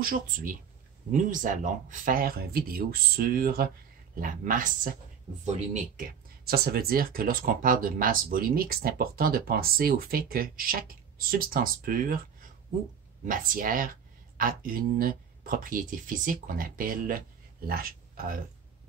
Aujourd'hui, nous allons faire une vidéo sur la masse volumique. Ça veut dire que lorsqu'on parle de masse volumique, c'est important de penser au fait que chaque substance pure ou matière a une propriété physique qu'on appelle la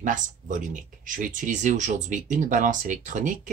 masse volumique. Je vais utiliser aujourd'hui une balance électronique.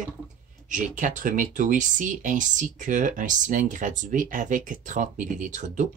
J'ai 4 métaux ici, ainsi qu'un cylindre gradué avec 30 ml d'eau.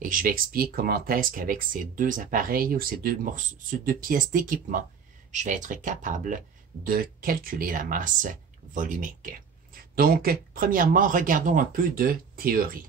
Et je vais expliquer comment est-ce qu'avec ces deux appareils ou ces deux pièces d'équipement, je vais être capable de calculer la masse volumique. Donc, premièrement, regardons un peu de théorie.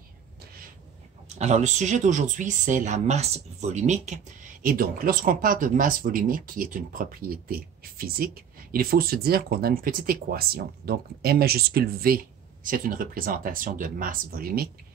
Alors, le sujet d'aujourd'hui, c'est la masse volumique. Et donc, lorsqu'on parle de masse volumique, qui est une propriété physique, il faut se dire qu'on a une petite équation. Donc, M majuscule V, c'est une représentation de masse volumique.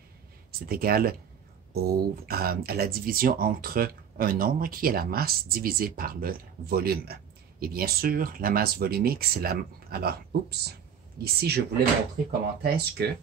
C'est égal à la division entre un nombre qui est la masse divisé par le volume. Et bien sûr, la masse volumique, c'est la... Alors, ici, je voulais montrer comment est-ce que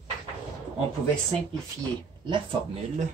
on pouvait simplifier la formule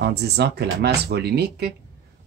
en disant que la masse volumique,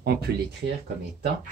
on peut l'écrire comme étant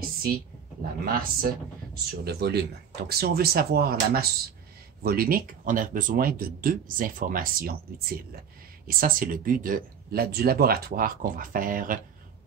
ici la masse sur le volume. Donc, si on veut savoir la masse volumique, on a besoin de deux informations utiles. Et ça, c'est le but du laboratoire qu'on va faire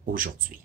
aujourd'hui.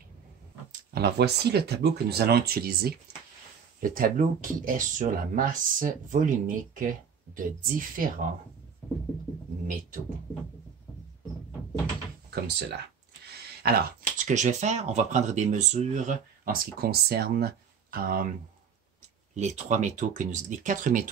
Alors, voici le tableau que nous allons utiliser. Le tableau qui est sur la masse volumique de différents métaux. Comme cela. Alors, ce que je vais faire, on va prendre des mesures en ce qui concerne les 4 métaux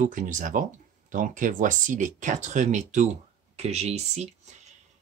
que nous avons. Donc, voici les 4 métaux que j'ai ici.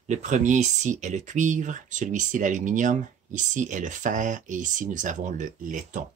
Le premier ici est le cuivre, celui-ci l'aluminium, ici est le fer et ici nous avons le laiton.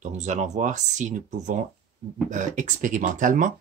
Donc, nous allons voir si nous pouvons expérimentalement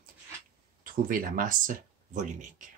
trouver la masse volumique.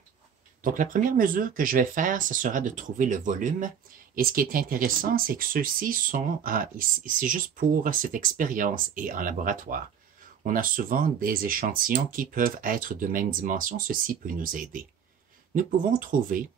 Donc, la première mesure que je vais faire, ce sera de trouver le volume. Et ce qui est intéressant, c'est que ceux-ci sont, c'est juste pour cette expérience et en laboratoire. On a souvent des échantillons qui peuvent être de même dimension. Ceci peut nous aider. Nous pouvons trouver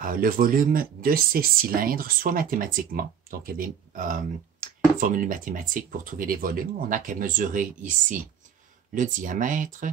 le volume de ces cylindres, soit mathématiquement. Donc, il y a des formules mathématiques pour trouver les volumes. On n'a qu'à mesurer ici le diamètre,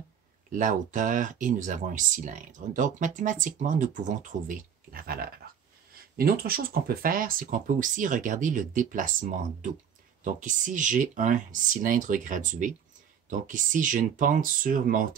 la hauteur et nous avons un cylindre. Donc, mathématiquement, nous pouvons trouver la valeur. Une autre chose qu'on peut faire, c'est qu'on peut aussi regarder le déplacement d'eau. Donc, ici, j'ai un cylindre gradué. Donc, ici, j'ai une pente sur ma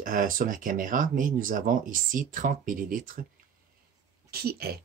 caméra, mais nous avons ici 30 ml, qui est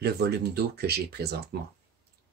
le volume d'eau que j'ai présentement.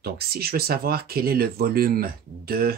Donc, si je veux savoir quel est le volume de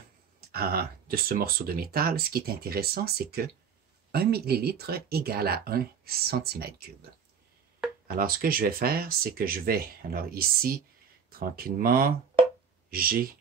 ce morceau de métal, ce qui est intéressant, c'est que 1 millilitre égale à 1 cm3. Alors, ce que je vais faire, c'est que alors ici, tranquillement, j'ai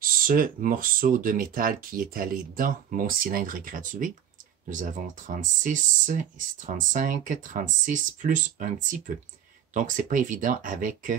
ce morceau de métal qui est allé dans mon cylindre gradué. Nous avons 36, ici 35, 36, plus un petit peu. Donc, ce n'est pas évident avec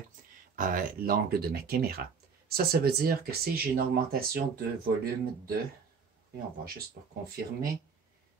l'angle de ma caméra. Ça veut dire que si j'ai une augmentation de volume de, et on va juste pour confirmer,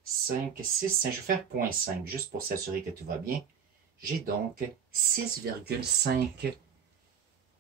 5, 6, je vais faire 0,5, juste pour s'assurer que tout va bien. J'ai donc 6,5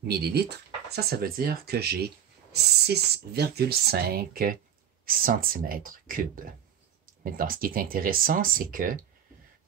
millilitres. Ça veut dire que j'ai 6,5 cm3. Maintenant, ce qui est intéressant, c'est que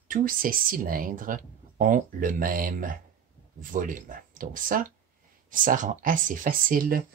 tous ces cylindres ont le même volume. Donc ça rend assez facile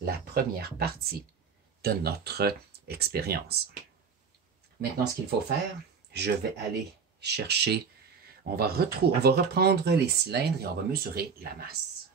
la première partie de notre expérience. Maintenant, ce qu'il faut faire, je vais aller chercher, on va reprendre les cylindres et on va mesurer la masse.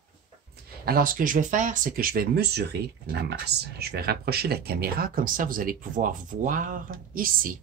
Alors, ce que je vais faire, c'est que je vais mesurer la masse. Je vais rapprocher la caméra, comme ça vous allez pouvoir voir ici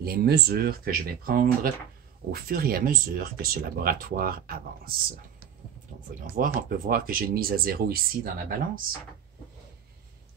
les mesures que je vais prendre au fur et à mesure que ce laboratoire avance. Donc, voyons voir, on peut voir que j'ai une mise à 0 ici dans la balance.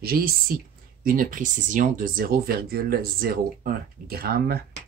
J'ai ici une précision de 0,01 g,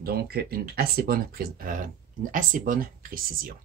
donc une assez bonne précision.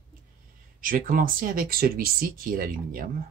Je vais commencer avec celui-ci qui est l'aluminium.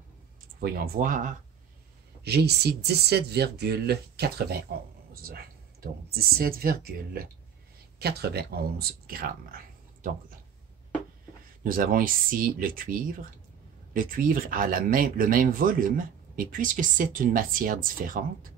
Voyons voir. J'ai ici 17,91. Donc 17,91 grammes. Donc, Nous avons ici le cuivre. Le cuivre a le même volume, mais puisque c'est une matière différente,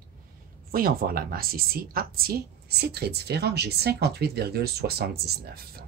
voyons voir la masse ici. Ah, tiens, c'est très différent. J'ai 58,79.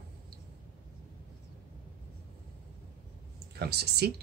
Comme ceci.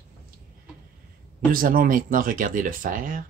Nous allons maintenant regarder le fer.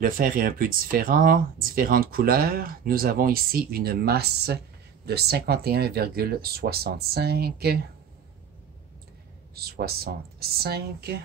Le fer est un peu différent, différentes couleurs. Nous avons ici une masse de 51,65. 65.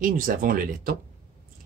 Et nous avons le laiton.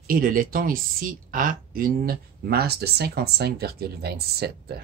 Et le laiton ici a une masse de 55,27.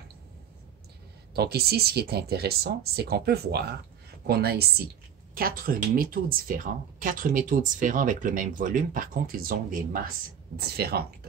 Donc ici, ce qui est intéressant, c'est qu'on peut voir qu'on a ici quatre métaux différents avec le même volume. Par contre, ils ont des masses différentes.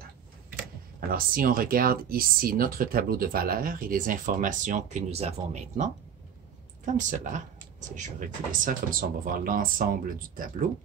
Alors, si on regarde ici notre tableau de valeurs et les informations que nous avons maintenant, comme cela, je vais reculer ça, comme ça on va voir l'ensemble du tableau.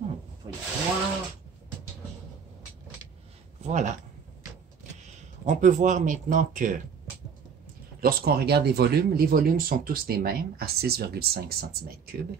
Voyons voir. Voilà. On peut voir maintenant que lorsqu'on regarde les volumes sont tous les mêmes à 6,5 cm3.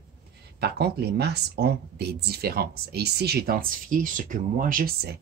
Par contre, les masses ont des différences. Et ici, j'ai identifié ce que moi je sais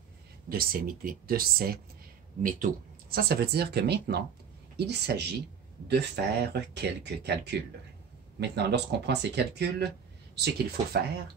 de ces métaux. Ça veut dire que maintenant, il s'agit de faire quelques calculs. Maintenant, lorsqu'on prend ces calculs, ce qu'il faut faire,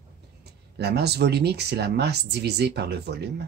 la masse volumique, c'est la masse divisée par le volume.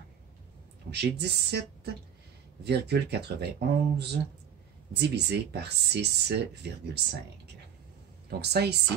Donc, j'ai 17,91 divisé par 6,5. Donc ça ici,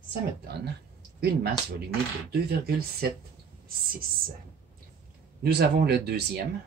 ça me donne une masse volumique de 2,76. Nous avons le deuxième.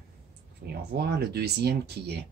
Voyons voir le deuxième qui est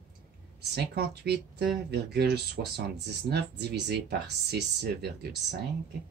58,79 divisé par 6,5.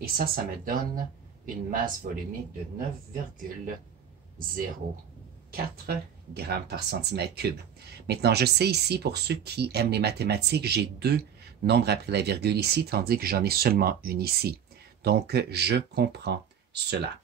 Et ça me donne une masse volumique de 9,04 grammes par centimètre cube. Maintenant, je sais ici, pour ceux qui aiment les mathématiques, j'ai deux nombres après la virgule ici, tandis que j'en ai seulement une ici. Donc, je comprends cela.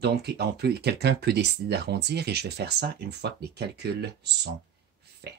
Donc, quelqu'un peut décider d'arrondir et je vais faire ça une fois que les calculs sont faits.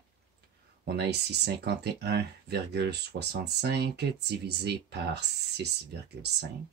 On a ici 51,65 divisé par 6,5.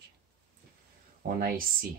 On a ici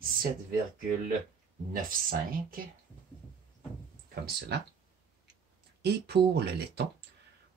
7,95, comme cela. Et pour le laiton,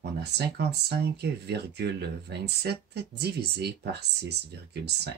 on a 55,27 divisé par 6,5.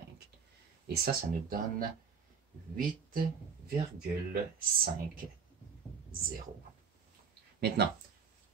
Et ça nous donne 8,50. Maintenant,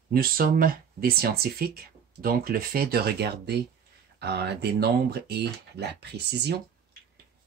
nous sommes des scientifiques, donc le fait de regarder des nombres et la précision,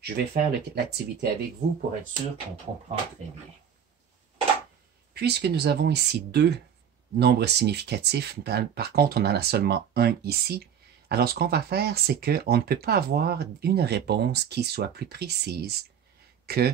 je vais faire l'activité avec vous pour être sûr qu'on comprend très bien. Puisque nous avons ici deux nombres significatifs, par contre on en a seulement un ici, alors ce qu'on va faire, c'est qu'on ne peut pas avoir une réponse qui soit plus précise que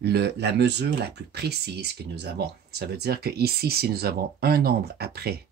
la mesure la plus précise que nous avons. Ça veut dire que ici, si nous avons un nombre après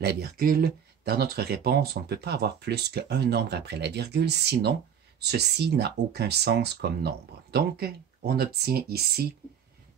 la virgule, dans notre réponse, on ne peut pas avoir plus qu'un nombre après la virgule, sinon ceci n'a aucun sens comme nombre. Donc, on obtient ici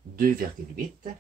2,8.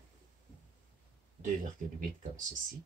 2,8 comme ceci.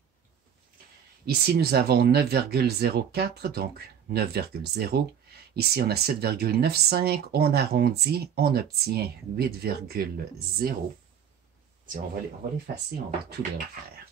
Ici, nous avons 9,04, donc 9,0. Ici, on a 7,95. On arrondit, on obtient 8,0. On va l'effacer, on va tout les refaire.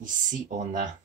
Ici, on a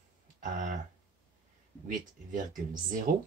8,0.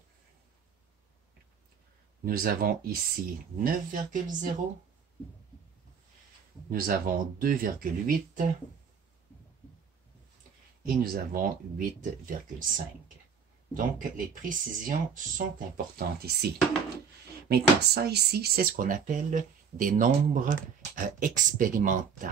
Nous avons ici 9,0. Nous avons 2,8. Et nous avons 8,5. Donc, les précisions sont importantes ici. Maintenant, ça ici, c'est ce qu'on appelle des nombres expérimentaux.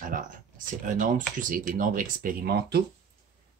Alors, c'est un nombre, excusez, des nombres expérimentaux.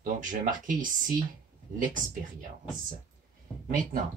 Donc, je vais marquer ici l'expérience. Maintenant,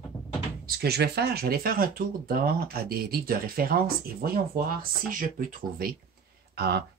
ce que je vais faire, je vais aller faire un tour dans des livres de référence et voyons voir si je peux trouver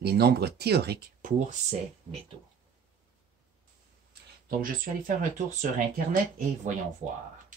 les nombres théoriques pour ces métaux. Donc, je suis allé faire un tour sur Internet et voyons voir.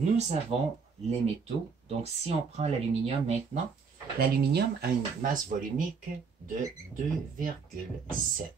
Nous avons les métaux. Donc, si on prend l'aluminium maintenant, l'aluminium a une masse volumique de 2,7.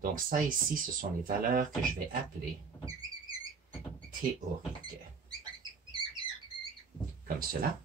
Donc, ça ici, ce sont les valeurs que je vais appeler théorique. Comme cela.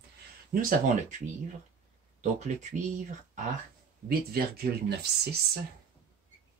Nous avons le cuivre. Donc, le cuivre a 8,96.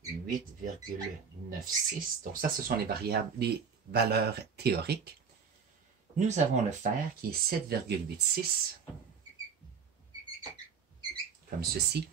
8,96. Donc, ça, ce sont les variables, les valeurs théoriques. Nous avons le fer qui est 7,86. Comme ceci.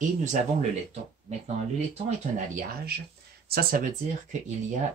Et nous avons le laiton. Maintenant, le laiton est un alliage. Ça veut dire qu'il y a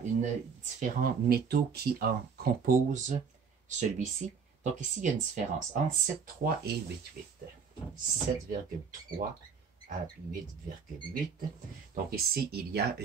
différents métaux qui en composent celui-ci. Donc ici, il y a une différence entre 7,3 et 8,8. 7,3 à 8,8. Donc ici, il y a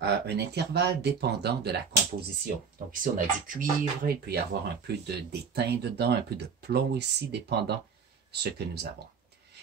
un intervalle dépendant de la composition. Donc ici, on a du cuivre, il peut y avoir un peu d'étain dedans, un peu de plomb ici, dépendant ce que nous avons.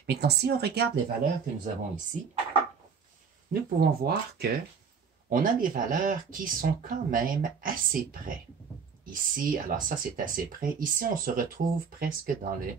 Maintenant, si on regarde les valeurs que nous avons ici, nous pouvons voir que on a des valeurs qui sont quand même assez près. Ici, alors ça c'est assez près. Ici, on se retrouve presque dans le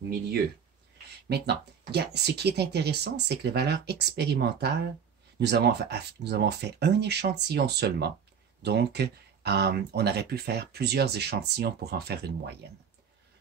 milieu. Maintenant, ce qui est intéressant, c'est que les valeurs expérimentales, nous avons fait un échantillon seulement. Donc, on aurait pu faire plusieurs échantillons pour en faire une moyenne.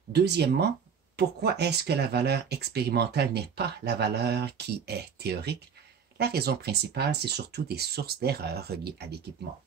Deuxièmement, pourquoi est-ce que la valeur expérimentale n'est pas la valeur qui est théorique? La raison principale, c'est surtout des sources d'erreurs reliées à l'équipement.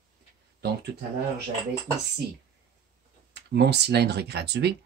Donc, tout à l'heure, j'avais ici mon cylindre gradué.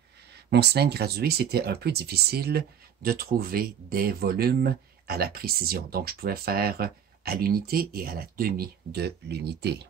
Mon cylindre gradué, c'était un peu difficile de trouver des volumes à la précision. Donc, je pouvais faire à l'unité et à la demi de l'unité.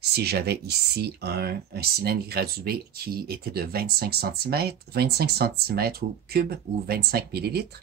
Si j'avais ici un cylindre gradué qui était de 25 cm au cube ou 25 millilitres,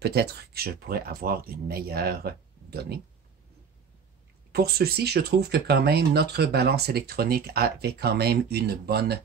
peut-être que je pourrais avoir une meilleure donnée. Pour ceci, je trouve que quand même notre balance électronique avait quand même une bonne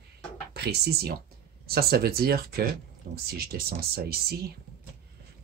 précision. Ça veut dire que, donc si je descends ça ici,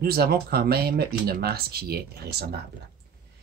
nous avons quand même une masse qui est raisonnable.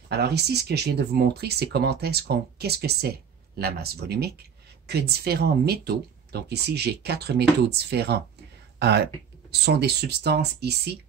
Alors ici, ce que je viens de vous montrer, c'est qu'est-ce que c'est la masse volumique, que différents métaux, donc ici j'ai 4 métaux différents, sont des substances ici,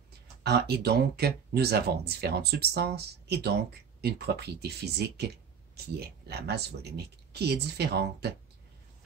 et donc nous avons différentes substances, et donc une propriété physique qui est la masse volumique, qui est différente.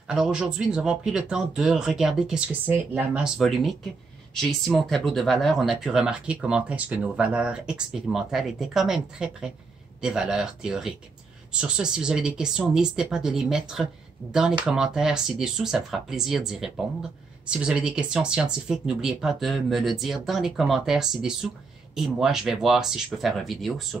Alors aujourd'hui, nous avons pris le temps de regarder qu'est-ce que c'est la masse volumique. J'ai ici mon tableau de valeurs, on a ci remarquer comment est-ce que nos valeurs expérimentales étaient quand même très près des valeurs théoriques. Sur ce, si vous avez des questions, n'hésitez pas de les mettre dans les commentaires ci-dessous, ça me fera plaisir d'y répondre. Si vous avez des questions scientifiques, n'oubliez pas de me le dire dans les commentaires ci-dessous, et moi je vais voir si je peux faire une vidéo sur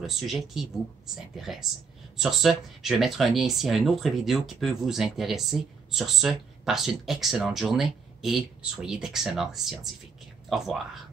le sujet qui vous intéresse. Sur ce, je vais mettre un lien ici à une autre vidéo qui peut vous intéresser. Sur ce, passez une excellente journée et soyez d'excellents scientifiques. Au revoir.